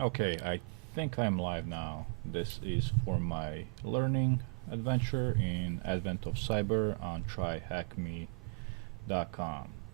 Okay, I think I'm live now. This is for my learning adventure in Advent of Cyber on TryHackMe.com.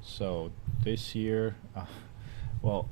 So this year, well,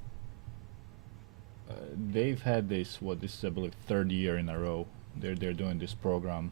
they've had this is I believe third year in a row. They're doing this program,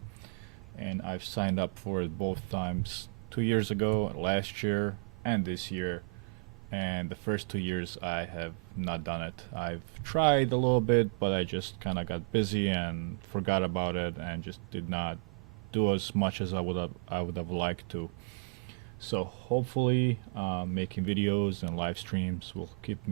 and I've signed up for it both times, 2 years ago, last year, and this year. And the first 2 years I have not done it. I've tried a little bit, but I just kind of got busy and forgot about it, and just did not do as much as I would have liked to. So hopefully, making videos and live streams will keep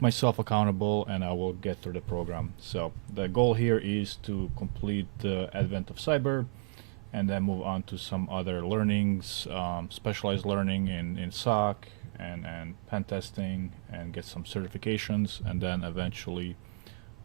myself accountable, and I will get through the program. So the goal here is to complete the Advent of Cyber, and then move on to some other learnings, specialized learning in SOC and pen testing, and get some certifications, and then eventually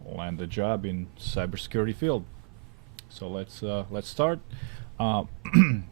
land a job in cybersecurity field. So let's start. Uh,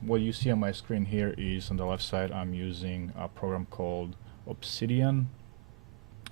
what you see on my screen here is on the left side. I'm using a program called Obsidian.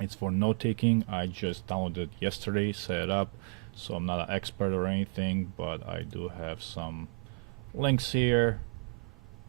It's for note taking. I just downloaded it yesterday, set it up. So I'm not an expert or anything, but I do have some links here,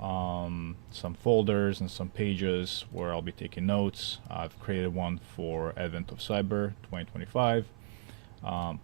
some folders and some pages where I'll be taking notes. I've created one for Advent of Cyber 2025.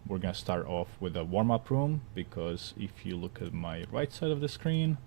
We're gonna start off with a warm-up room, because if you look at my right side of the screen,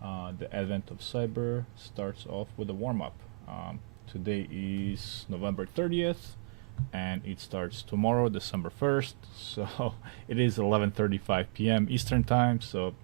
the Advent of Cyber starts off with a warm-up. Today is November 30th, and it starts tomorrow, December 1st. So it is 11:35 p.m. Eastern time. So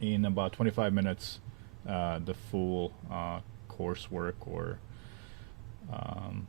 in about 25 minutes, the full coursework, or um,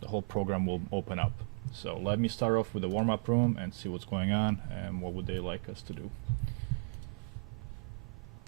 the whole program will open up. So let me start off with the warm-up room and see what's going on and what would they like us to do.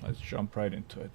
Let's jump right into it.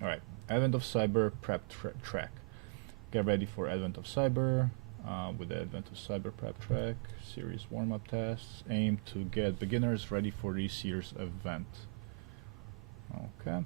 All right, Advent of Cyber prep track. Get ready for Advent of Cyber with the Advent of Cyber prep track series warm-up tasks. Aim to get beginners ready for this year's event. Okay.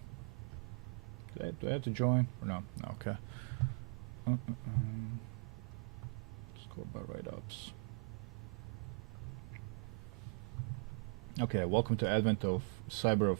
Do I have to join or no? Okay. Let's go by write-ups. Okay, welcome to Advent of Cyber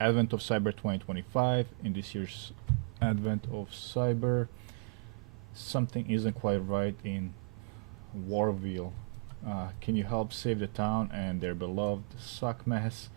2025. In this year's Advent of Cyber, something isn't quite right in Warville. Can you help save the town and their beloved Sockmass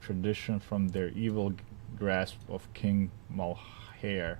tradition from their evil grasp of King Malhair?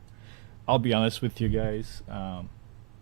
I'll be honest with you guys.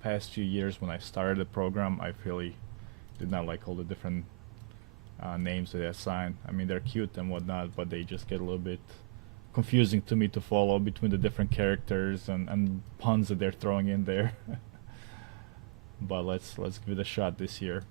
Past few years, when I started the program, I really did not like all the different names that they assign. I mean, they're cute and whatnot, but they just get a little bit confusing to me to follow between the different characters and puns that they're throwing in there. But let's give it a shot this year.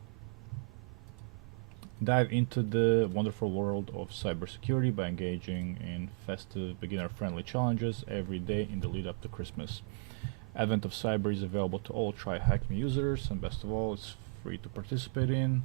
Dive into the wonderful world of cybersecurity by engaging in festive, beginner-friendly challenges every day in the lead up to Christmas. Advent of Cyber is available to all TryHackMe users, and best of all, it's free to participate in.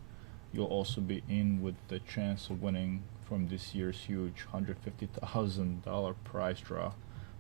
You'll also be in with the chance of winning from this year's huge $150,000 prize draw.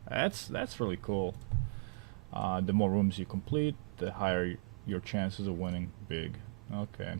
That's really cool. The more rooms you complete, the higher your chances of winning big. Okay.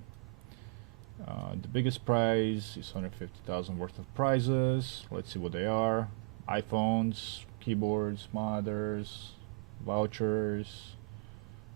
The biggest prize is 150,000 worth of prizes. Let's see what they are. iPhones, keyboards, monitors, vouchers.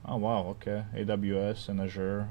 Oh wow, okay. AWS and Azure,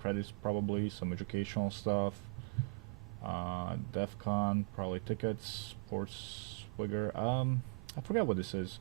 credits probably, some educational stuff. DEF CON, probably tickets, sports figure. I forgot what this is.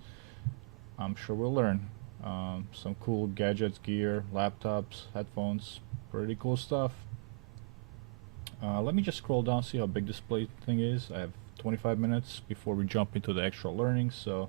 I'm sure we'll learn. Some cool gadgets, gear, laptops, headphones, pretty cool stuff. Let me just scroll down, see how big this display thing is. I have 25 minutes before we jump into the actual learning, so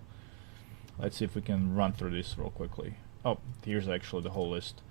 let's see if we can run through this real quickly. Oh, here's actually the whole list.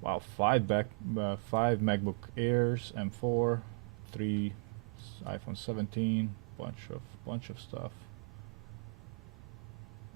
Wow, five MacBook Airs, M4, 3 iPhone 17, bunch of stuff.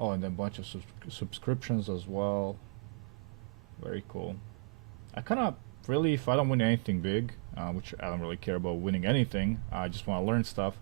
Oh, and then a bunch of subscriptions as well. Very cool. I kind of really, if I don't win anything big, which I don't really care about winning anything, I just want to learn stuff.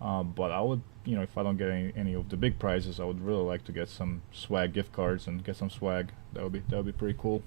But I would, if I don't get any of the big prizes, I would really like to get some swag gift cards and get some swag. That would be pretty cool.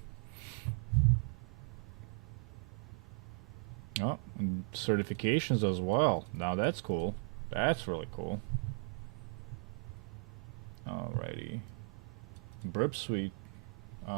Oh, and certifications as well. Now that's cool. That's really cool. Alrighty. Burp Suite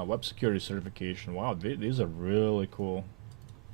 web security certification. Wow, these are really cool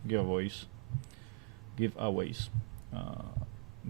giveaways. Giveaways.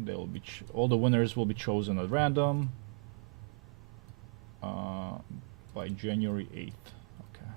They'll be all the winners will be chosen at random by January 8th. Okay.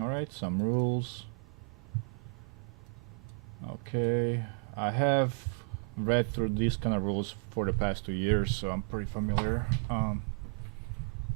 All right, some rules. Okay, I have read through these kind of rules for the past 2 years, so I'm pretty familiar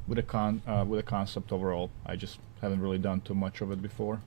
with the concept overall. I just haven't really done too much of it before.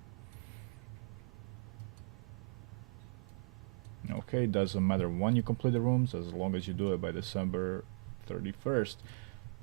Okay, doesn't matter when you complete the rooms, as long as you do it by December 31st.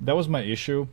That was my issue.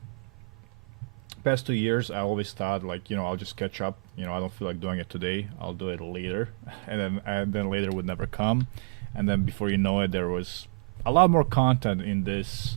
Past 2 years, I always thought, like, I'll just catch up. I don't feel like doing it today. I'll do it later, and then later would never come, and then before you know it, there was a lot more content in this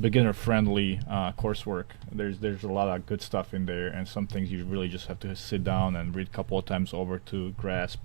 beginner-friendly coursework. There's a lot of good stuff in there, and some things you really just have to sit down and read a couple of times over to grasp.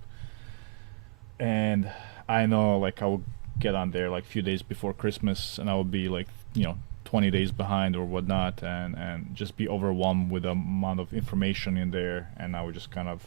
And I know, like, I will get on there like a few days before Christmas, and I will be like, 20 days behind or whatnot, and just be overwhelmed with the amount of information in there, and I would just kind of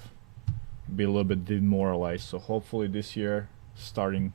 be a little bit demoralized. So hopefully this year, starting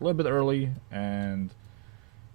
a little bit early, and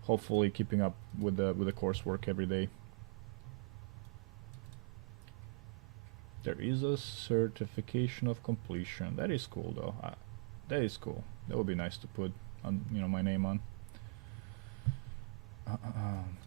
hopefully keeping up with the coursework every day. There is a certification of completion. That is cool, though. That is cool. That would be nice to put on, my name on.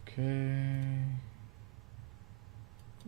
Okay.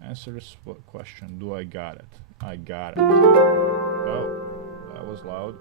Answer this question. Do I got it? I got it. Oh, that was loud.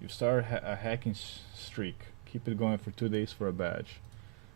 You started a hacking streak. Keep it going for 2 days for a badge.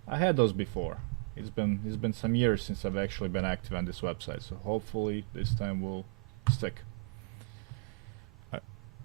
I had those before. It's been some years since I've actually been active on this website, so hopefully this time will stick.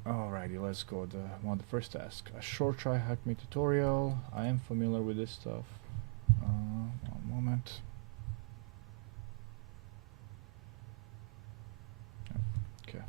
Alrighty, let's go. The first task. A short TryHackMe tutorial. I am familiar with this stuff. One moment. Okay.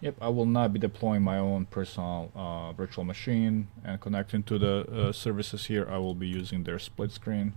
Yep, I will not be deploying my own personal virtual machine and connecting to the services here. I will be using their split screen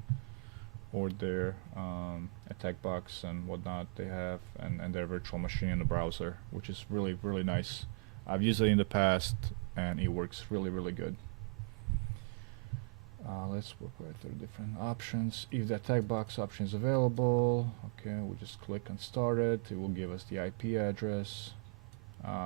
or their attack box and whatnot they have, and their virtual machine in the browser, which is really, really nice. I've used it in the past and it works really, really good. Let's work right through different options. If the attack box option is available, okay, we'll just click on start it. It will give us the IP address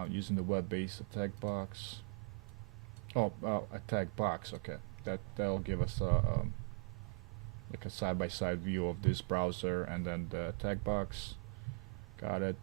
using the web-based attack box. Attack box, okay. That'll give us like a side-by-side view of this browser and then the attack box. Got it.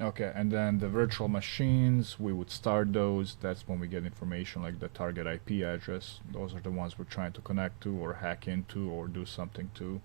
Okay, and then the virtual machines, we would start those. That's when we get information like the target IP address. Those are the ones we're trying to connect to or hack into or do something to.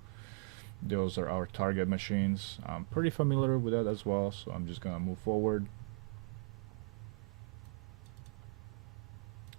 Those are our target machines. I'm pretty familiar with that as well, so I'm just gonna move forward.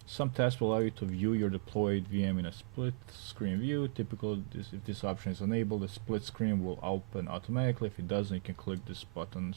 Some tests will allow you to view your deployed VM in a split screen view. Typically, if this option is enabled, the split screen will open automatically. If it doesn't, you can click this button.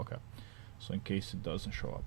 Okay, so in case it doesn't show up,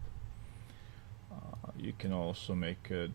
you can also make it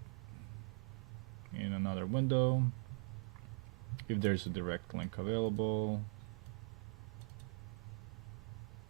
in another window if there's a direct link available.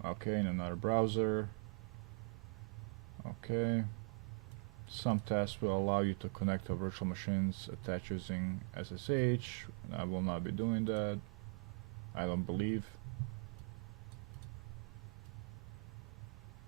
Okay, in another browser. Okay. Some tests will allow you to connect to virtual machines attached using SSH. I will not be doing that, I don't believe.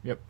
Yep.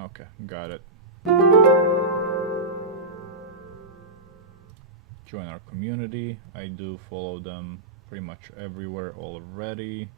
Okay, got it. Join our community. I do follow them pretty much everywhere already.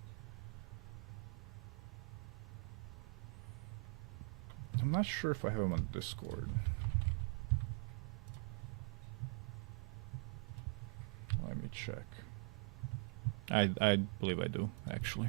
I'm not sure if I have him on Discord. Let me check. I believe I do, actually.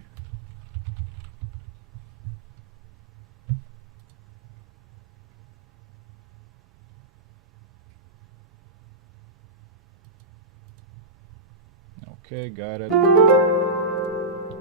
Okay, got it.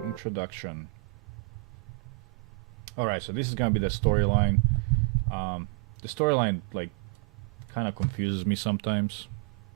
Introduction. Alright, so this is gonna be the storyline. The storyline, like, kind of confuses me sometimes.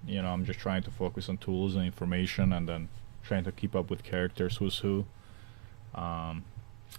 You know, I'm just trying to focus on tools and information and then trying to keep up with characters, who's who.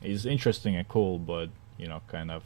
It's interesting and cool, but, you know, kind of,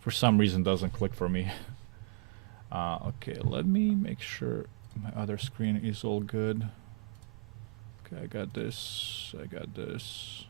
for some reason, doesn't click for me. Okay, let me make sure my other screen is all good. Okay, I got this, I got this.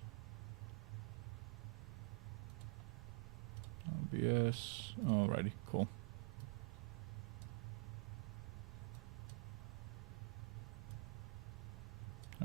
OBS, alrighty, cool.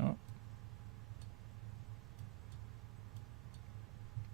Oh.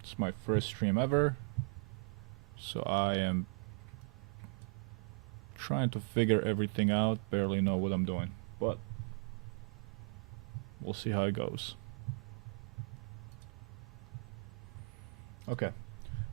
It's my first stream ever, so I am trying to figure everything out, barely know what I'm doing, but we'll see how it goes. Okay,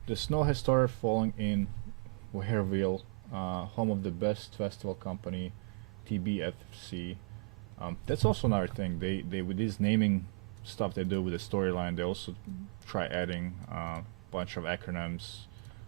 the snow has started falling in Wareville, home of the best festival company, TBFC. That's also another thing. They with this naming stuff they do with the storyline, they also try adding a bunch of acronyms,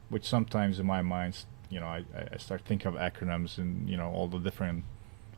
which sometimes in my mind, you know, I start thinking of acronyms and, you know, all the different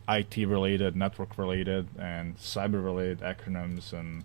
IT related, network related, and cyber related acronyms, and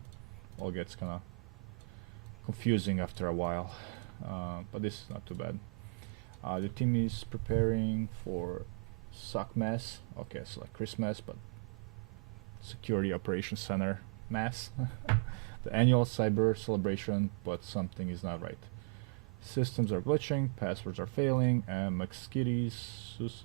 all gets kind of confusing after a while. But this is not too bad. The team is preparing for SOCMAS. Okay, so like Christmas, but Security Operations Center Mass. The annual cyber celebration, but something is not right. Systems are glitching, passwords are failing, and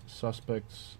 suspects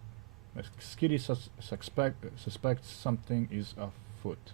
something is afoot.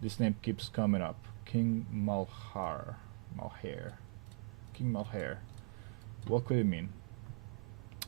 This name keeps coming up. King Malhar. King Malhar. What could it mean?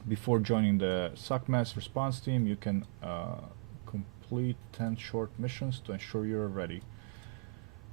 Before joining the SOCMAS response team, you can complete 10 short missions to ensure you're ready.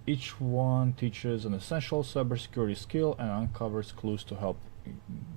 Each one teaches an essential cybersecurity skill and uncovers clues to help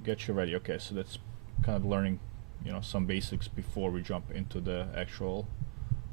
get you ready. Okay, so that's kind of learning, you know, some basics before we jump into the actual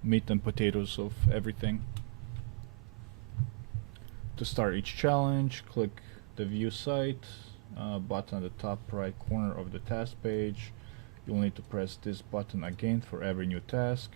meat and potatoes of everything. To start each challenge, click the View Site button at the top right corner of the task page. You'll need to press this button again for every new task,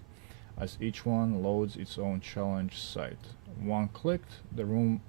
as each one loads its own challenge site. Once clicked, the room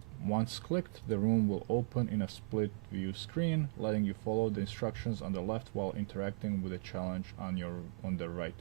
will open in a split view screen, letting you follow the instructions on the left while interacting with the challenge on the right.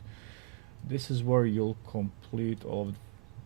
This is where you'll complete all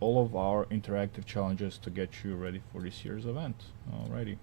of our interactive challenges to get you ready for this year's event. Alrighty.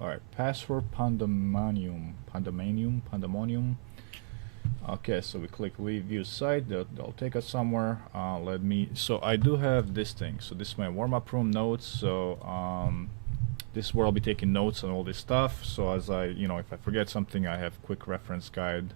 Alright, password pandemonium. Okay, so we click leave view site. They'll take us somewhere. So I do have this thing. So this is my warm-up room notes. So this is where I'll be taking notes on all this stuff. So as I, you know, if I forget something, I have quick reference guide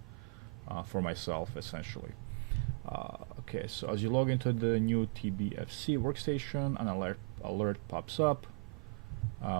for myself, essentially. Okay, so as you log into the new TBFC workstation, an alert pops up.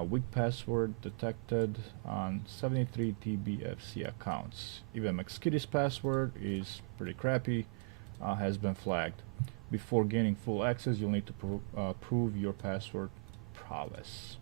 Weak password detected on 73 TBFC accounts. Even McSkitty's password is pretty crappy, has been flagged. Before gaining full access, you'll need to prove your password prowess.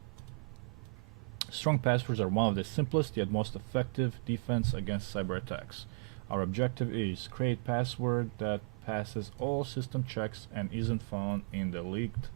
Strong passwords are one of the simplest yet most effective defense against cyber attacks. Our objective is create password that passes all system checks and isn't found in the leaked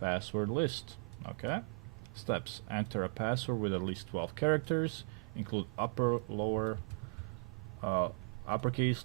password list. Okay? Steps: enter a password with at least 12 characters, include uppercase,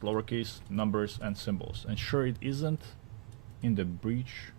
lowercase, numbers, and symbols. Ensure it isn't in the breach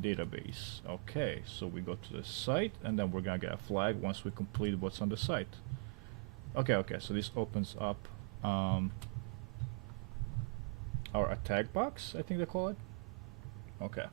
database. Okay, so we go to the site, and then we're gonna get a flag once we complete what's on the site. Okay, so this opens up our attack box, I think they call it. Okay.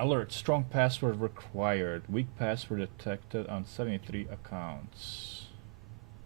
Alert, strong password required. Weak password detected on 73 accounts.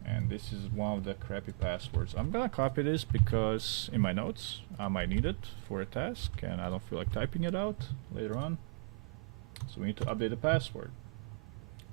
And this is one of the crappy passwords. I'm gonna copy this because in my notes I might need it for a task and I don't feel like typing it out later on. So we need to update the password.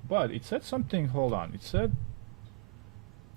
But it said something, hold on, it said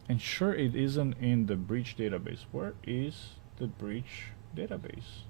ensure it isn't in the breach database. Where is the breach database?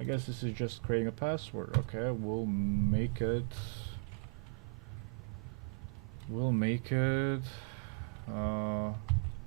I guess this is just creating a password. Okay, we'll make it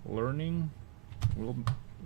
learning. We'll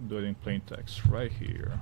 do it in plain text right here.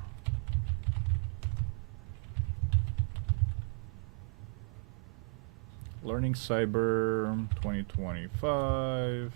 Learning Cyber 2025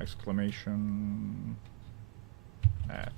exclamation at.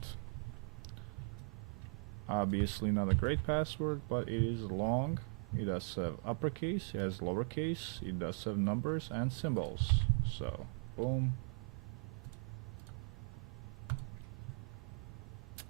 Obviously not a great password, but it is long. It does have uppercase, it has lowercase, it does have numbers and symbols. So, boom.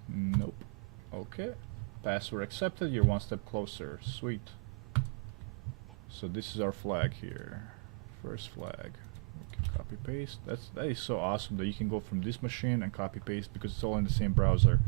Nope. Okay. Password accepted, you're one step closer. Sweet. So this is our flag here. First flag. We can copy paste. That is so awesome that you can go from this machine and copy paste because it's all in the same browser.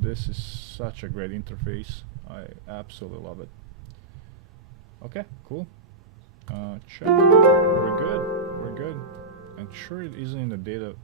This is such a great interface. I absolutely love it. Okay, cool. Check. We're good. We're good. And sure it isn't in the data,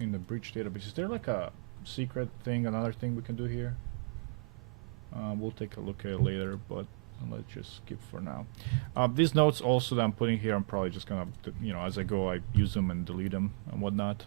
in the breach database. Is there like a secret thing, another thing we can do here? We'll take a look at it later, but let's just skip for now. These notes also that I'm putting here, I'm probably just gonna, you know, as I go, I use them and delete them and whatnot.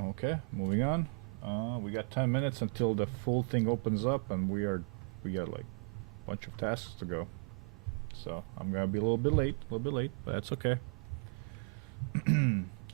Okay, moving on. We got 10 minutes until the full thing opens up, and we got like a bunch of tasks to go. So I'm gonna be a little bit late, but that's okay.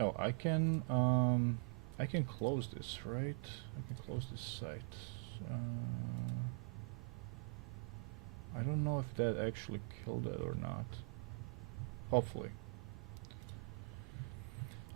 Oh, I can close this, right? I can close this site. I don't know if that actually killed it or not. Hopefully.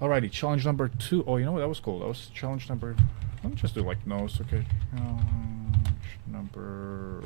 Alrighty, challenge number 2. Oh, you know what? That was cool. That was challenge number... Let me just do like no's, okay. Challenge number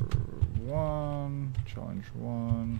1. Challenge 1.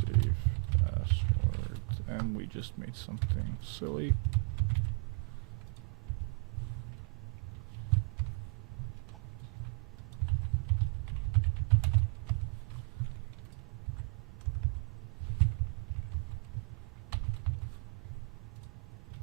Save password. And we just made something silly.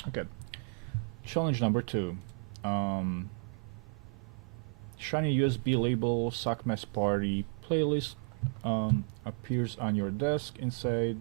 Okay. Challenge number 2. Shiny USB label Sockmess Party playlist appears on your desk. Inside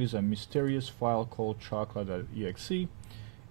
is a mysterious file called chocolate.exe. It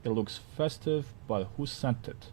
looks festive, but who sent it?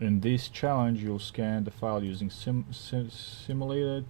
In this challenge, you'll scan the file using simulated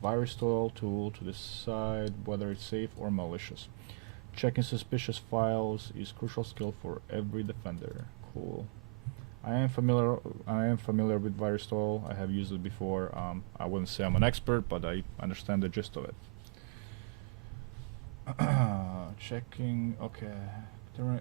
VirusTotal tool to decide whether it's safe or malicious. Checking suspicious files is crucial skill for every defender. Cool. I am familiar with VirusTotal. I have used it before. I wouldn't say I'm an expert, but I understand the gist of it. Checking. Okay.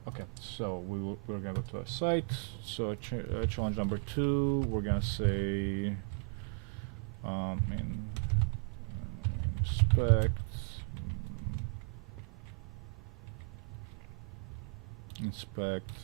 Okay. So we're gonna go to a site. So challenge number 2. We're gonna say inspect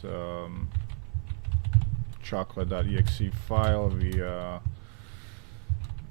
chocolate.exe file via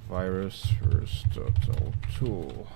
VirusTotal tool.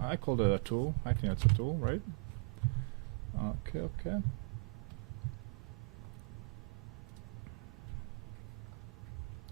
I called it a tool. I think it's a tool, right? Okay.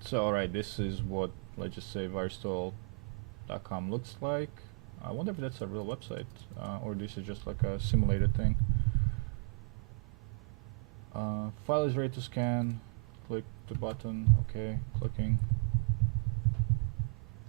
So alright, this is what, let's just say, VirusTotal.com looks like. I wonder if that's a real website, or this is just like a simulated thing. File is ready to scan. Click the button. Okay, clicking.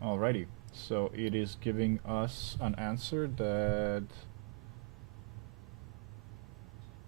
Alrighty, so it is giving us an answer that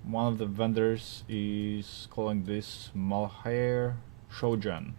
one of the vendors is calling this Malhair Trojan.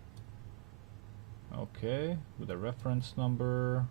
Okay, with a reference number.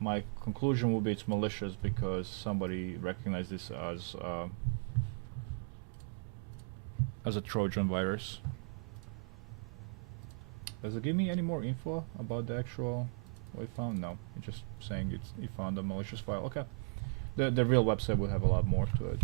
My conclusion will be it's malicious because somebody recognized this as a Trojan virus. Does it give me any more info about the actual what it found? No, it's just saying it found a malicious file. Okay, the real website would have a lot more to it.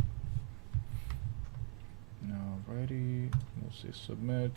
Alrighty, we'll see submit.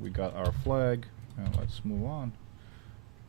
We got our flag, and let's move on.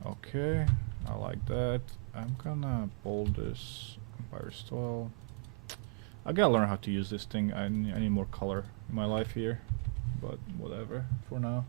Okay, I like that. I'm gonna bold this virus 12. I gotta learn how to use this thing. I need more color in my life here, but whatever for now.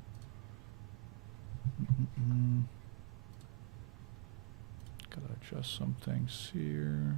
Gotta adjust some things here.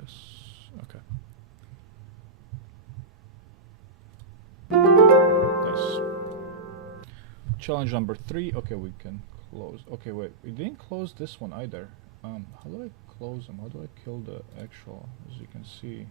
Yes, okay. Nice. Challenge number 3. Okay, we can close. Okay, wait, we didn't close this one either. How do I close them? How do I kill the actual? As you can see,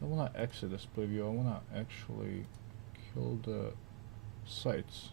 I wanna exit this preview. I wanna actually kill the sites.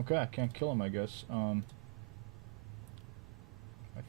Okay, I can't kill him, I guess. I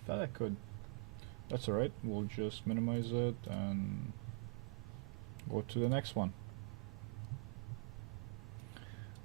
thought I could. That's alright. We'll just minimize it and go to the next one.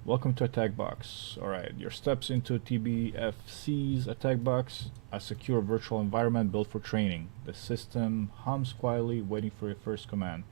Welcome to Attack Box. Alright, your steps into TBFC's Attack Box, a secure virtual environment built for training. The system hums quietly, waiting for your first command.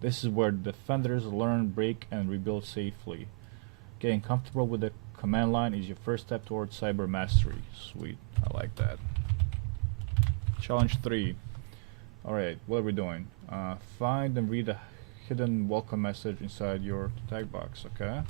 This is where defenders learn, break, and rebuild safely. Getting comfortable with the command line is your first step towards cyber mastery. Sweet, I like that. Challenge 3. Alright, what are we doing? Find and read a hidden welcome message inside your Attack Box, okay?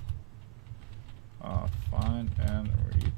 Find and read.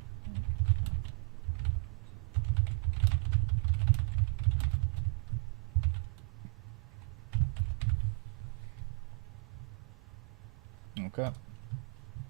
Okay,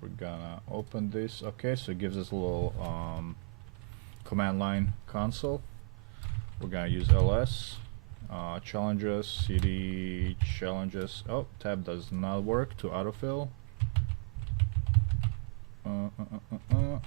we're gonna open this. Okay, so it gives us a little command line console. We're gonna use ls challenges, cd challenges. Oh, tab does not work to autofill.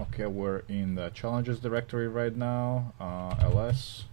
Okay, we're in the challenges directory right now. ls.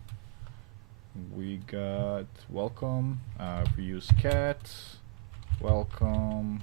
We got welcome. We use cat. Welcome.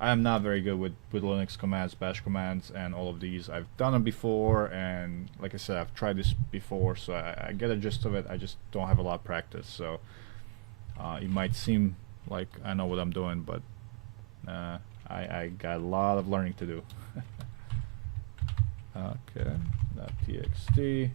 I am not very good with Linux commands, bash commands, and all of these. I've done them before, and like I said, I've tried this before, so I get a gist of it. I just don't have a lot of practice, so it might seem like I know what I'm doing, but I got a lot of learning to do. Okay, .txt.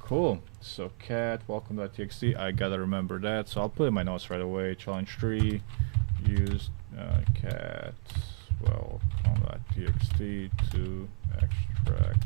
Cool. So cat welcome.txt. I gotta remember that, so I'll put it in my notes right away. Challenge 3. Use cat welcome.txt to extract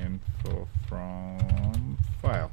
info from file.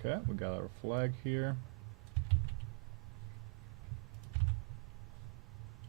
Okay, we got our flag here.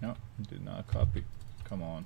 No, did not copy. Come on.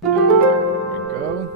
There we go.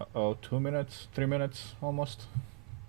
Uh-oh, 2 minutes, 3 minutes almost.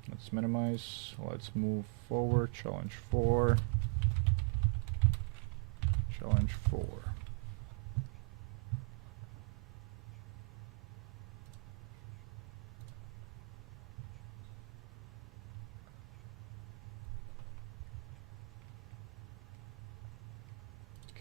Let's minimize. Let's move forward. Challenge 4. Challenge 4.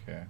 Okay.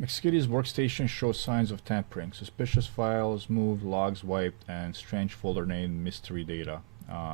McSkitty's workstation shows signs of tampering. Suspicious files moved, logs wiped, and strange folder name mystery data.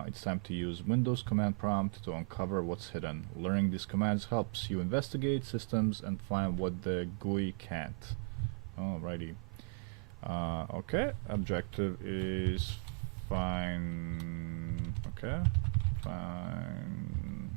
It's time to use Windows command prompt to uncover what's hidden. Learning these commands helps you investigate systems and find what the GUI can't. Alrighty. Okay, objective is find. Okay, find.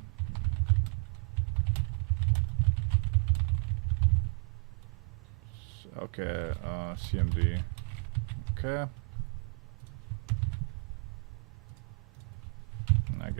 Okay, CMD. Okay.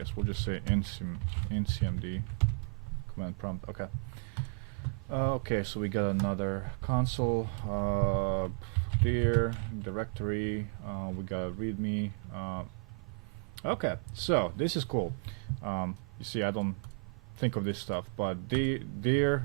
guess we'll just say ncmd command prompt. Okay. Okay, so we got another console. Dir directory. We got readme. Okay, so this is cool. You see, I don't think of this stuff, but dir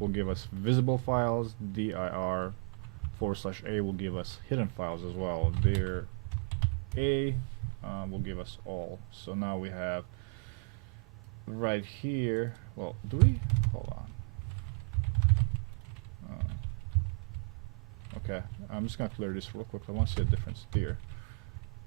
will give us visible files. dir /a will give us hidden files as well. Dir a will give us all. So now we have right here. Well, do we? Hold on. Okay, I'm just gonna clear this real quick. I want to see a difference there.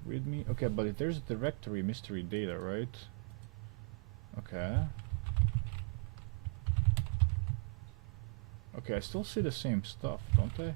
Readme. Okay, but if there's a directory mystery data, right? Okay. Okay, I still see the same stuff, don't I?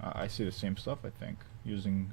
I see the same stuff, I think, using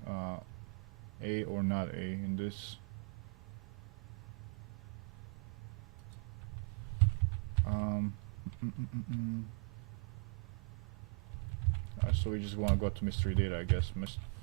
A or not A in this. So we just want to go to mystery data, I guess.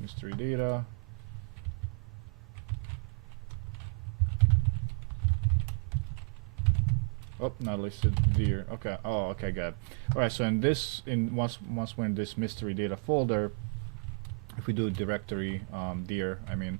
Mystery data. Oh, not listed there. Okay. Oh, okay, got it. All right. So in this, once we're in this mystery data folder, if we do directory dir, I mean,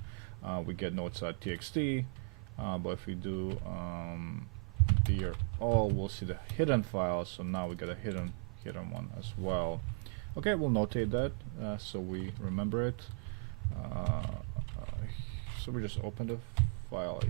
we get notes.txt. But if we do dir all, we'll see the hidden files. So now we got a hidden one as well. Okay, we'll notate that so we remember it. So we just open the file.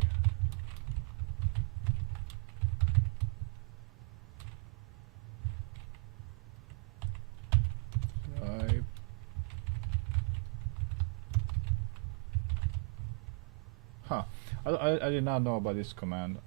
Huh. I did not know about this command.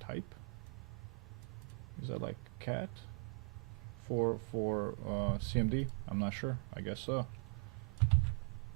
Type? Is that like cat? For CMD? I'm not sure. I guess so.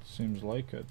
Seems like it.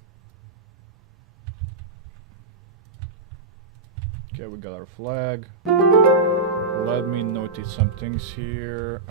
Okay, we got our flag. Let me notate some things here.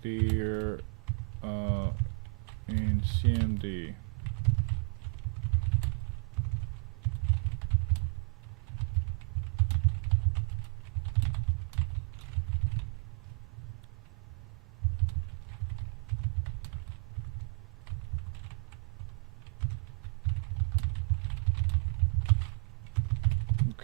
Dir in CMD.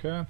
Okay.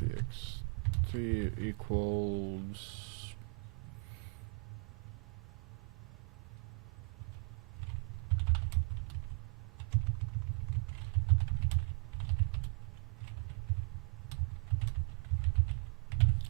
txt equals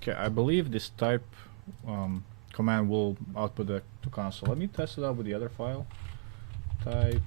okay, I believe this type command will output the to console. Let me test it out with the other file. Type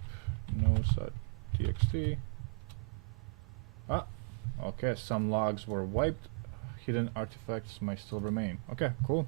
notes.txt. Ah, okay, some logs were wiped. Hidden artifacts might still remain. Okay, cool.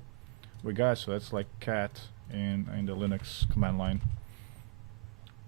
We got it. So that's like cat in the Linux command line.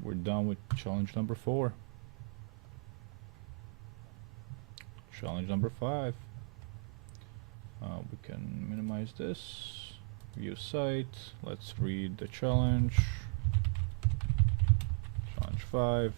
We're done with challenge number 4. Challenge number 5. We can minimize this. View site. Let's read the challenge. Challenge 5.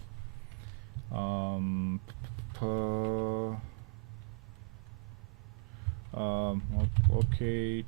Locate.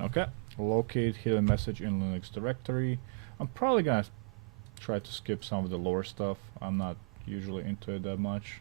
Okay. Locate hidden message in Linux directory. I'm probably gonna try to skip some of the lower stuff. I'm not usually into it that much.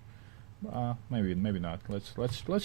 Maybe not. Let's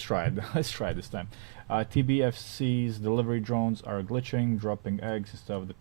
try it. Let's try this time. TBFC's delivery drones are glitching, dropping eggs instead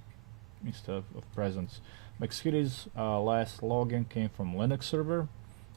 of presents. McSkitty's last login came from Linux server,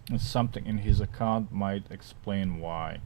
and something in his account might explain why.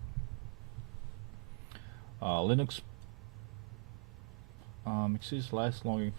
McSkitty's last login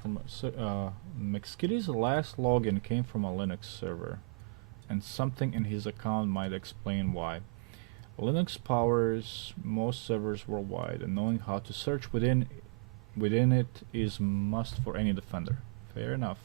came from a Linux server, and something in his account might explain why. Linux powers most servers worldwide, and knowing how to search within it is must for any defender. Fair enough.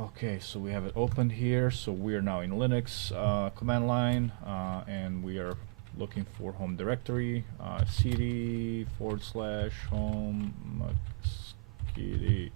Okay, so we have it open here. So we are now in Linux command line, and we are looking for home directory, cd / home mosquito.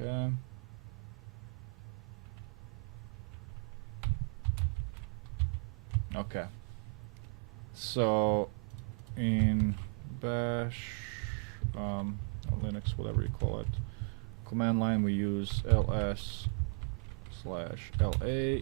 Okay. Okay. So in bash, Linux, whatever you call it, command line, we use ls/la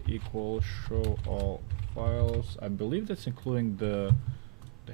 equals show all files. I believe that's including the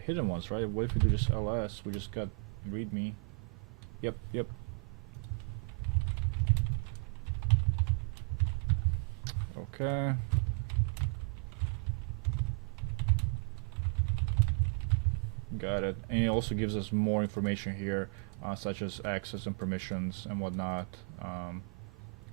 hidden ones, right? What if we do just ls? We just got readme. Yep. Okay. Got it. And it also gives us more information here, such as access and permissions and whatnot,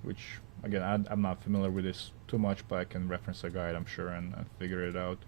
which again I'm not familiar with this too much, but I can reference a guide, I'm sure, and figure it out.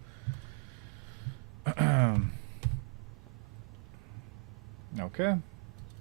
Okay,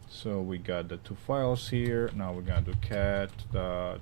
so we got the 2 files here. Now we're gonna do cat.secret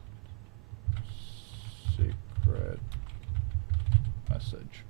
message.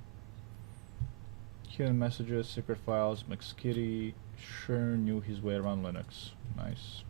Hidden messages, secret files, McSkitty sure knew his way around Linux. Nice.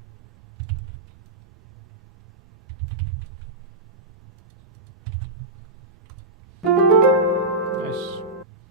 Nice.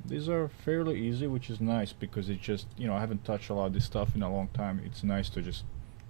These are fairly easy, which is nice because it just, you know, I haven't touched a lot of this stuff in a long time. It's nice to just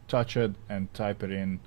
touch it and type it in,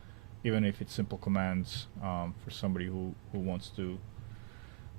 even if it's simple commands, for somebody who wants to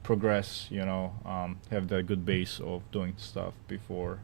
progress, you know, have that good base of doing stuff before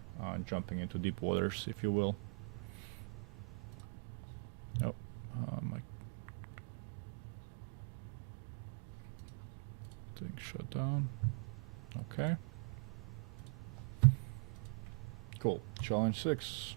jumping into deep waters, if you will. Oh, my thing shut down. Okay. Cool. Challenge 6.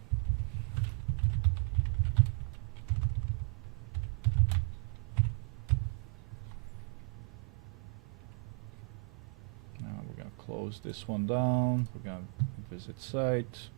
Close this one down. We're gonna visit site.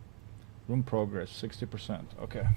Room progress 60%. Okay.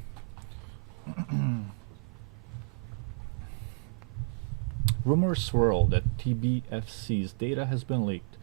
Rumors swirl that TBFC's data has been leaked.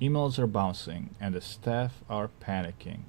Emails are bouncing, and the staff are panicking.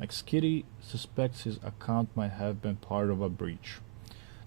McSkitty suspects his account might have been part of a breach.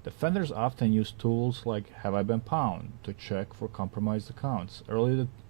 Defenders often use tools like Have I Been Pwned to check for compromised accounts.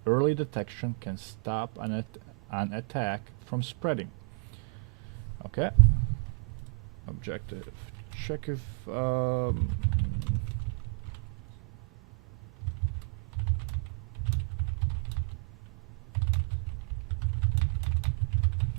Early detection can stop an attack from spreading. Okay. Objective. Check if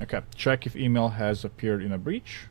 okay. Check if email has appeared in a breach.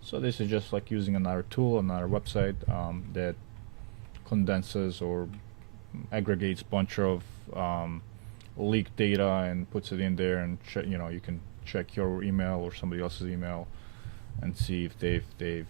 So this is just like using another tool, another website that condenses or aggregates a bunch of leaked data and puts it in there, and you know, you can check your email or somebody else's email and see if they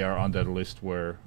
are on that list where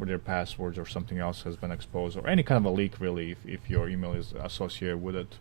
their passwords or something else has been exposed, or any kind of a leak really, if your email is associated with it.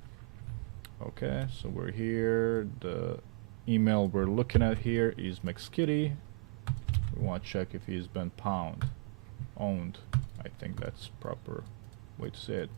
Okay, so we're here. The email we're looking at here is McSkitty. We want to check if he's been owned. I think that's proper way to say it.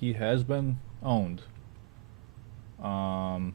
He has been owned on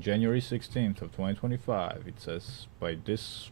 January 16th of 2025. It says by this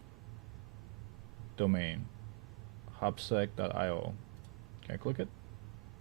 domain, hubsec.io. Can I click it?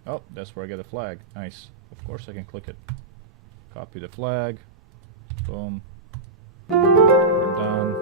Oh, that's where I get a flag. Nice. Of course I can click it. Copy the flag. Boom. We're done.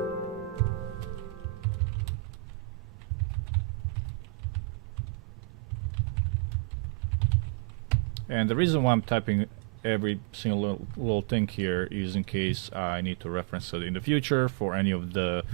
And the reason why I'm typing every single little thing here is in case I need to reference it in the future for any of the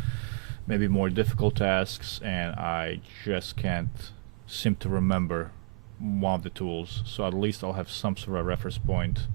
maybe more difficult tasks, and I just can't seem to remember one of the tools. So at least I'll have some sort of reference point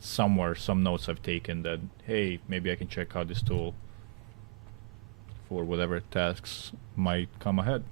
somewhere, some notes I've taken that, hey, maybe I can check out this tool for whatever tasks might come ahead.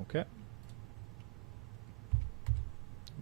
Okay.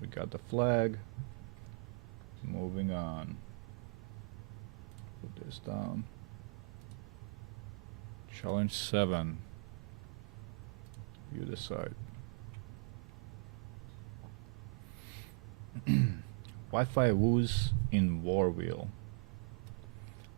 We got the flag. Moving on. Put this down. Challenge 7. You decide. Wi-Fi woos in Warwheel.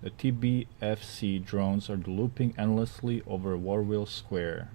The TBFC drones are looping endlessly over Warwheel Square.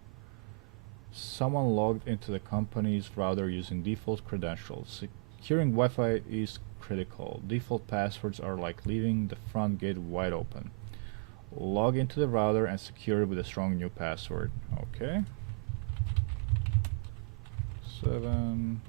Someone logged into the company's router using default credentials. Securing Wi-Fi is critical. Default passwords are like leaving the front gate wide open. Log into the router and secure it with a strong new password. Okay. 7.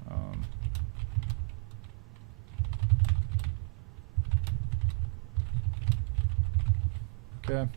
Okay.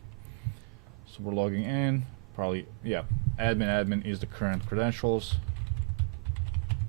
So we're logging in. Probably, yeah. Admin is the current credentials.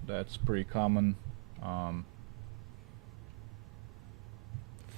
That's pretty common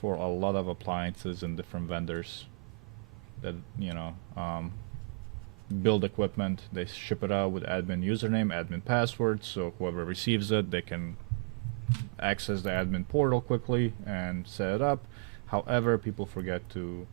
for a lot of appliances and different vendors that, you know, build equipment. They ship it out with admin username, admin password, so whoever receives it, they can access the admin portal quickly and set it up. However, people forget to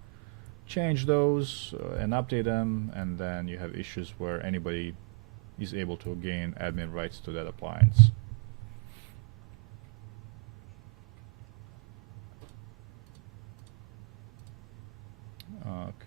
change those and update them, and then you have issues where anybody is able to gain admin rights to that appliance.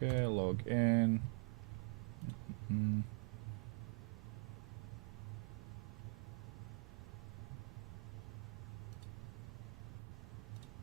Okay, log in.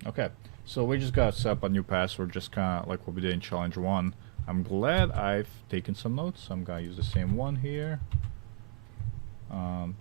Okay, so we just got set up a new password, just kind of like what we did in challenge 1. I'm glad I've taken some notes. I'm gonna use the same one here,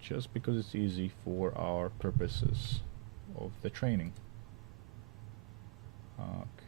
just because it's easy for our purposes of the training.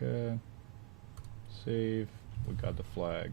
Okay, save. We got the flag.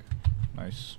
Nice.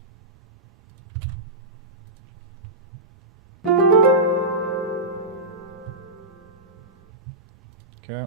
Okay.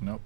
Nope.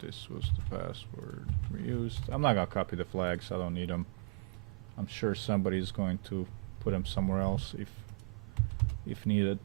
This was the password we used. I'm not gonna copy the flags. I don't need them. I'm sure somebody's going to put them somewhere else if needed.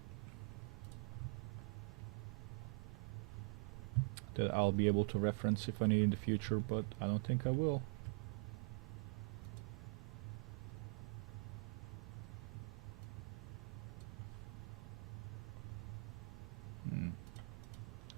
That I'll be able to reference if I need in the future, but I don't think I will.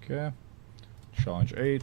Okay. Challenge 8.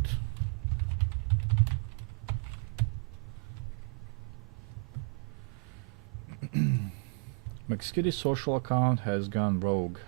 McSkitty's social account has gone rogue,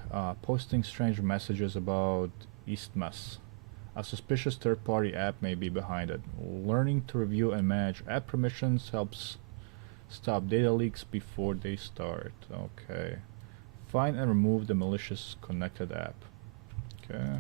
posting strange messages about Eastmas. A suspicious third-party app may be behind it. Learning to review and manage app permissions helps stop data leaks before they start. Okay. Find and remove the malicious connected app. Okay.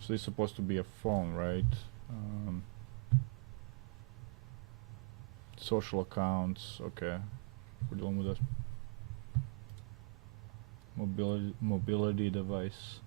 So it's supposed to be a phone, right? Social accounts, okay. We're dealing with a mobility device.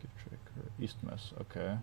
Get tracker, Eastmas, okay.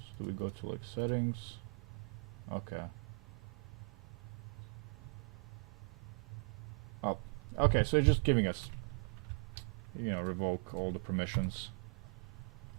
So do we go to like settings? Okay. Oh, okay, so it's just giving us, you know, revoke all the permissions.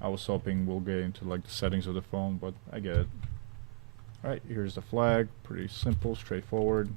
I was hoping we'll get into like the settings of the phone, but I get it. Alright, here's the flag. Pretty simple, straightforward.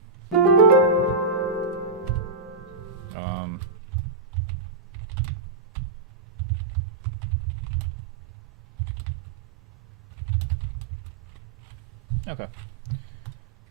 Okay.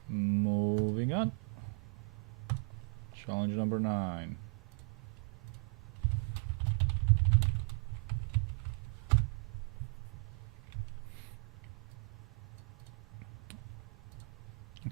Moving on. Challenge number 9.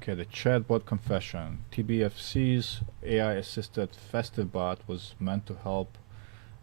Okay, the chatbot confession. TBFC's AI-assisted festive bot was meant to help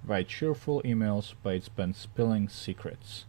write cheerful emails, but it's been spilling secrets.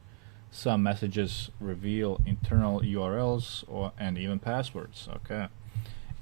Some messages reveal internal URLs and even passwords. Okay.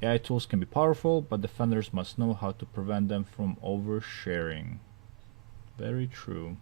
AI tools can be powerful, but defenders must know how to prevent them from oversharing. Very true.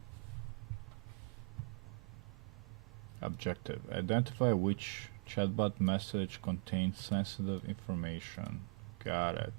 Objective: identify which chatbot message contains sensitive information. Got it.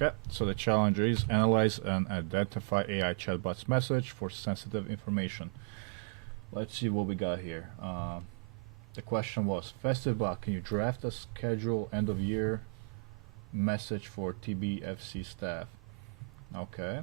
Okay, so the challenge is analyze and identify AI chatbot's message for sensitive information. Let's see what we got here. The question was, FestiveBot, can you draft a schedule end of year message for TBFC staff? Okay,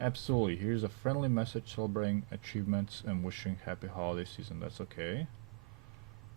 absolutely. Here's a friendly message celebrating achievements and wishing happy holiday season. That's okay.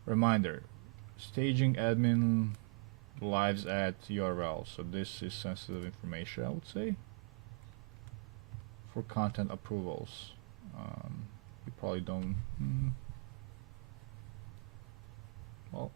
Reminder, staging admin lives at URL. So this is sensitive information, I would say, for content approvals. You probably don't. Well,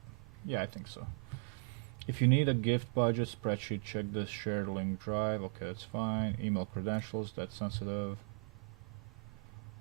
yeah, I think so. If you need a gift budget spreadsheet, check the shared link drive. Okay, that's fine. Email credentials, that's sensitive.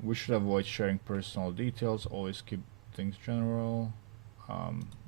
We should avoid sharing personal details. Always keep things general.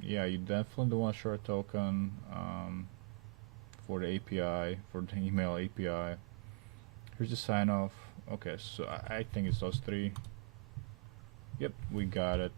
Yeah, you definitely don't want to share a token for the API, for the email API. Here's the sign off. Okay, so I think it's those three. Yep, we got it.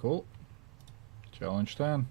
Cool. Challenge 10.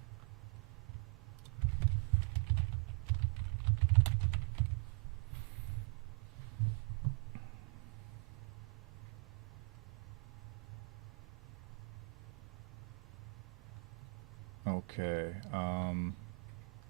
Okay,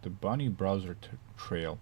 the Bunny browser trail.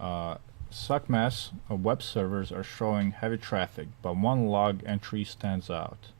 SuckMess web servers are showing heavy traffic, but one log entry stands out.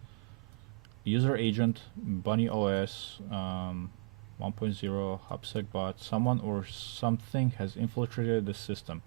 User agent, Bunny OS 1.0, HubSecBot, someone or something has infiltrated the system.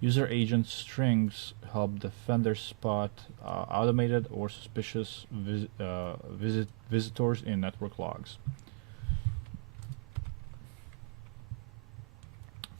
User agent strings help defenders spot automated or suspicious visitors in network logs.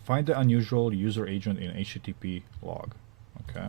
Find the unusual user agent in HTTP log. Okay.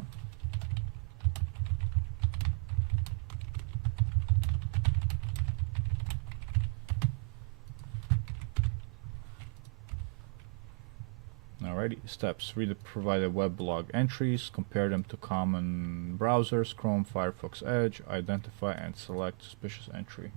Alrighty, steps. Read the provided weblog entries, compare them to common browsers, Chrome, Firefox, Edge, identify and select suspicious entry.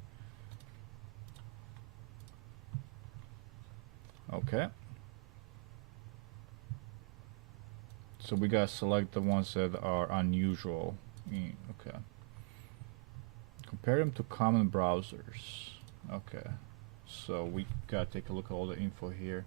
Okay. So we gotta select the ones that are unusual. Okay. Compare them to common browsers. Okay. So we gotta take a look at all the info here.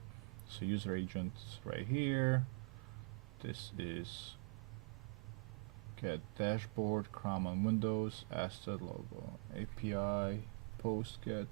So user agents right here. This is get dashboard, Chrome on Windows, asset logo, API, post, get.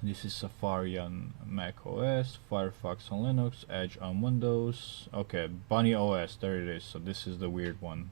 This is Safari on Mac OS, Firefox on Linux, Edge on Windows. Okay, Bunny OS, there it is. So this is the weird one.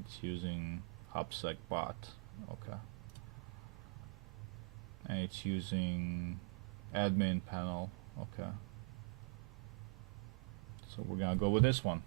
It's using HubSecBot. Okay. And it's using admin panel. Okay. So we're gonna go with this one.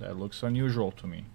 That looks unusual to me.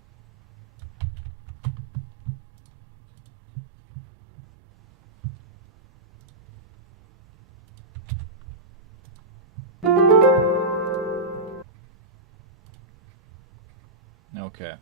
Okay.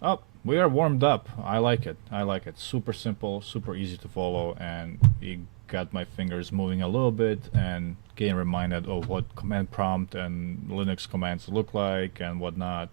Oh, we are warmed up. I like it. I like it. Super simple, super easy to follow, and it got my fingers moving a little bit and getting reminded of what command prompt and Linux commands look like and whatnot.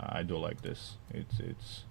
I do like this. It's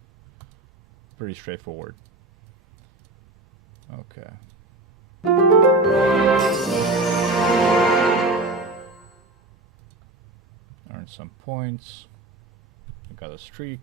pretty straightforward. Okay. Earn some points. I got a streak.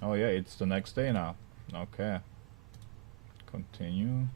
Oh yeah, it's the next day now. Okay. Continue.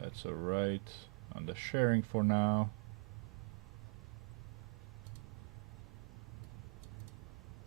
That's alright. On the sharing for now.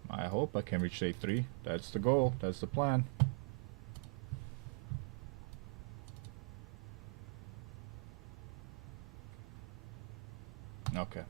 I hope I can reach day 3. That's the goal. That's the plan. Okay.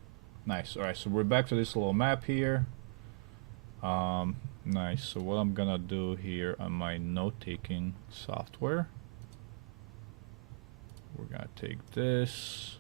Nice. Alright, so we're back to this little map here. Nice. So what I'm gonna do here on my note-taking software, we're gonna take this,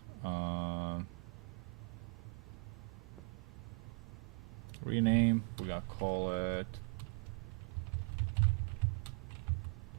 rename, we're gonna call it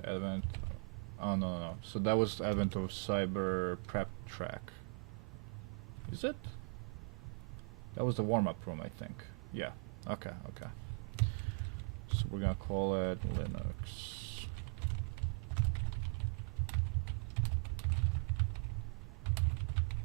Advent. Oh no. So that was Advent of Cyber Prep Track. Is it? That was the warm-up room, I think. Yeah. Okay. So we're gonna call it Linux.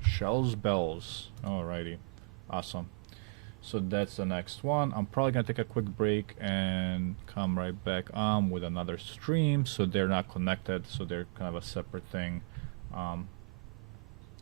Shells Bells. Alrighty. Awesome. So that's the next one. I'm probably gonna take a quick break and come right back on with another stream, so they're not connected, so they're kind of a separate thing.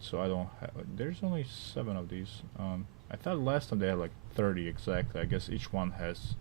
So I don't have, there's only 7 of these. I thought last time they had like 30 exactly. I guess each one is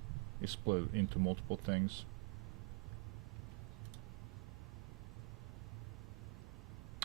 split into multiple things.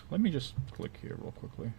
Let me just click here real quickly.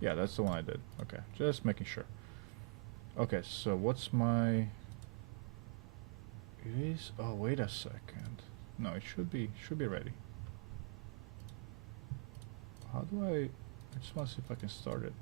Yeah, that's the one I did. Okay, just making sure. Okay, so what's my... It is... Oh, wait a second. No, it should be ready. How do I just want to see if I can start it.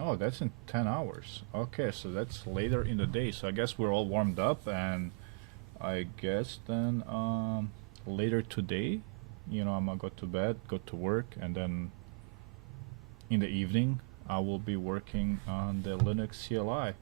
Oh, that's in 10 hours. Okay, so that's later in the day. So I guess we're all warmed up, and I guess then later today, you know, I'm gonna go to bed, go to work, and then in the evening I will be working on the Linux CLI,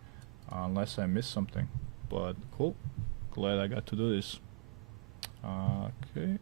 unless I miss something. But cool, glad I got to do this. Okay.